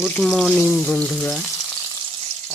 Good morning বন্ধুরা,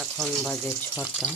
এখন বাজে 6টা।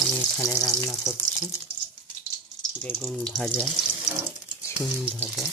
আমি এখানে রান্না করছি বেগুন ভাজা, ছিম ভাজা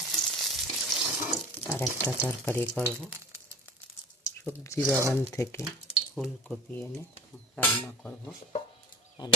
আর একটা তরকারি করব। সবজি বাগান থেকে ফুলকপি এনে রান্না করব। আর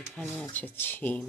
এখানে আছে ছিম।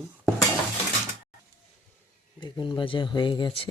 বেগুন ভাজা হয়ে গেছে।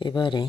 এবারে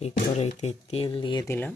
এই কড়াইতে তেল দিয়ে দিলাম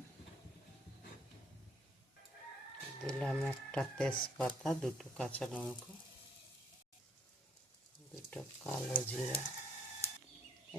একটা তেজপাতা, দুটো কাঁচা লঙ্কা, দুটো কালো জিরা,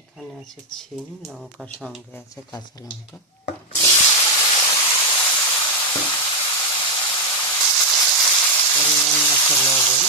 এখানে আছে ছিম, লঙ্কা সঙ্গে আছে কাঁচা লঙ্কা, পরিমাণ মতো লবণ,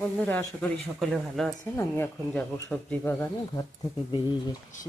বন্ধুরা আশা করি সকলে ভালো আছেন। আমি এখন যাব সবজি বাগানে। ঘর থেকে বেরিয়ে যাচ্ছি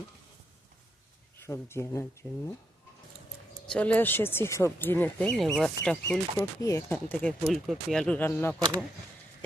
সবজি আনার জন্য। চলে এসেছি সবজি নিতে। নেব একটা ফুলকপি। এখান থেকে ফুলকপি আলু রান্না করব।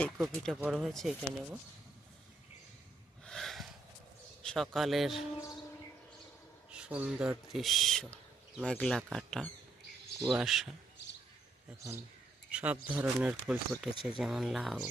এই কপিটা বড় হয়েছে, এটা নেব। সকালের সুন্দর দৃশ্য, মেঘলা কাটা, কুয়াশা। এখন সব ধরনের ফুল ফুটেছে, যেমন লাউ,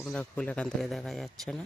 কুমড়া ফুল এখান থেকে দেখা যাচ্ছে না।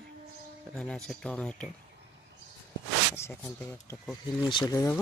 এখানে আছে টমেটো। আচ্ছা, এখান থেকে একটা কপি নিয়ে চলে যাব।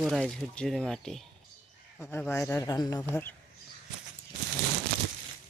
গোড়ায় ঝুরঝুরে মাটি, আমার বাইরের রান্নাঘর।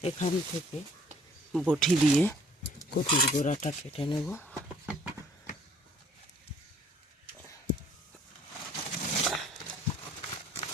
এখান থেকে বটি দিয়ে কপির গোড়াটা কেটে নেব।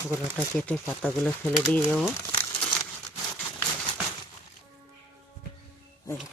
গোড়াটা কেটে পাতাগুলো ফেলে দিয়ে যাবো।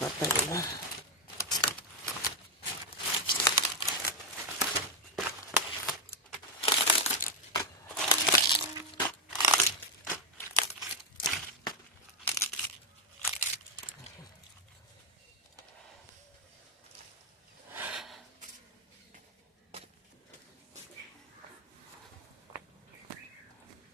পাতাগুলো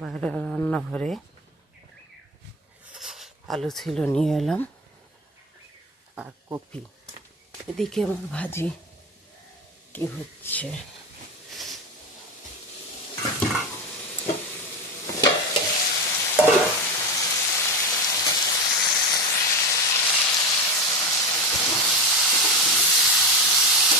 বাইরে রান্নাঘরে আলু ছিল, নিয়ে এলাম, আর কপি। এদিকে আমার ভাজি কি হচ্ছে।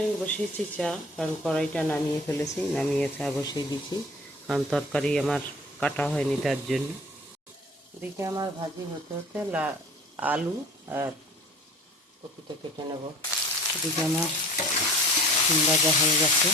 আমি বসিয়েছি চা, কারণ কড়াইটা নামিয়ে ফেলেছি, নামিয়ে চা বসিয়ে দিয়েছি, কারণ তরকারি আমার কাটা হয়নি তার জন্য। এদিকে আমার ভাজি হতে হতে আলু আর কপিটা কেটে নেব। এদিকে আমার ভাজা হয়ে গেছে,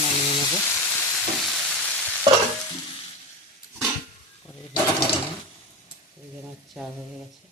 নামিয়ে নেব। এদিকে আমার চা হয়ে গেছে,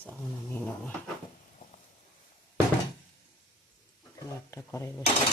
চা নামিয়ে নেব। একটা কড়াই বসে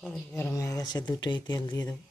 কড়াই গরম হয়ে গেছে, দুটোই তেল দিয়ে দেবো।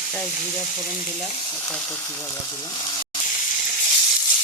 এটাই জিরা ফোড়ন দিলাম, এটা কচি ভাজা দিলাম,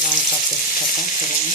লঙ্কা তেজপাতা ফোড়ন,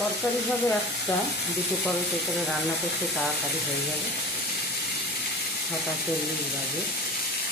তরকারি হবে একটা, দুটো কড়াইতে করে রান্না করতে তাড়াতাড়ি হয়ে যাবে। 6টা 40 বাজে,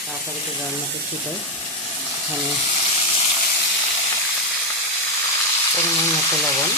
তাড়াতাড়ি করে রান্না করতে, তাই এখানে পরিমাণ মতো লবণ,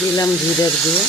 দিলাম জিরের গুঁড়ো,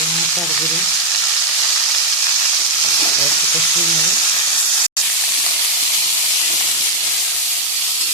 লঙ্কার গুঁড়ো, একটু কষিয়ে নেব।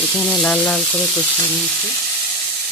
এখানে লাল লাল করে কষিয়ে নিয়েছি,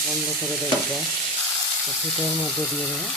বন্ধ করে দেবো গ্যাস। কষিটার মধ্যে দিয়ে দেবো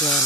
জল,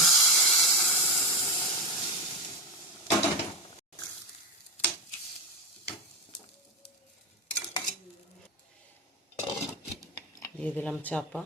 দিয়ে দিলাম চাপা।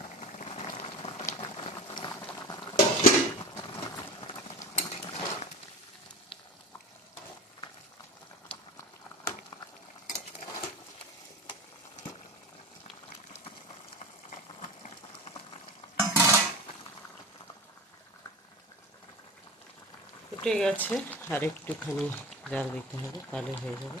ফুটে গেছে, আর একটুখানি জাল দিতে হবে, তাহলে হয়ে যাবে।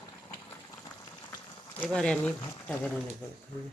এবারে আমি ভাতটা বেড়ে নেব। এখানে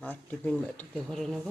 ভাত টিফিন বাটিতে ভরে নেব।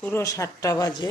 পুরো 7টা বাজে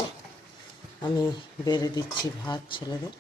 আমি বেড়ে দিচ্ছি ভাত ছেলেদের।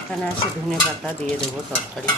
এখানে আছে ধনে পাতা, দিয়ে দেবো তরকারি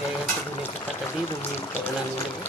হয়ে গেছে, ধনে পাতাটা দিয়ে 2 মিনিট করে নামিয়ে দেবো।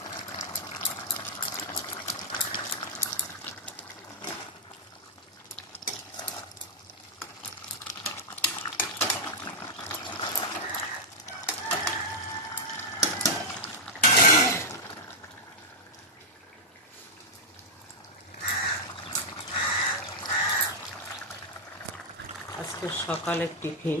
আজকে সকালের টিফিন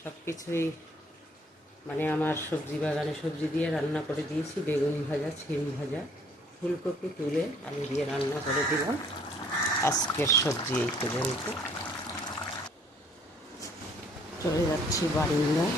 সব কিছুই মানে আমার সবজি বাগানে সবজি দিয়ে রান্না করে দিয়েছি। বেগুন ভাজা, ছিম ভাজা, ফুলকপি তুলে আলু দিয়ে রান্না করে দিলাম। আজকের সবজি এই পর্যন্ত। চলে যাচ্ছি বারান্দায়।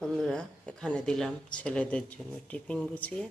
বন্ধুরা, এখানে দিলাম ছেলেদের জন্য টিফিন গুছিয়ে।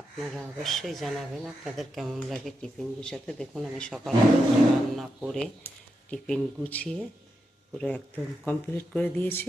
আপনারা অবশ্যই জানাবেন আপনাদের কেমন লাগে টিফিন গুছাতে। দেখুন আমি সকালে রান্না করে টিফিন গুছিয়ে পুরো একদম কমপ্লিট করে দিয়েছি।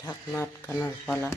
ঢাকনা আটকানোর পালা।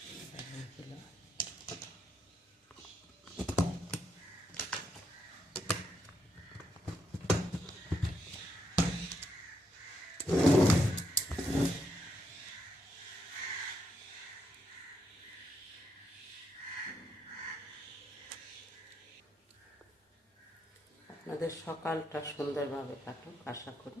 আপনাদের সকালটা সুন্দরভাবে কাটুক, আশা করি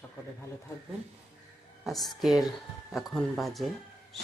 সকলে ভালো থাকবেন। আজকের এখন বাজে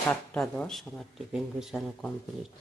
7টা 10, আমার টিফিন গুছানো কমপ্লিট।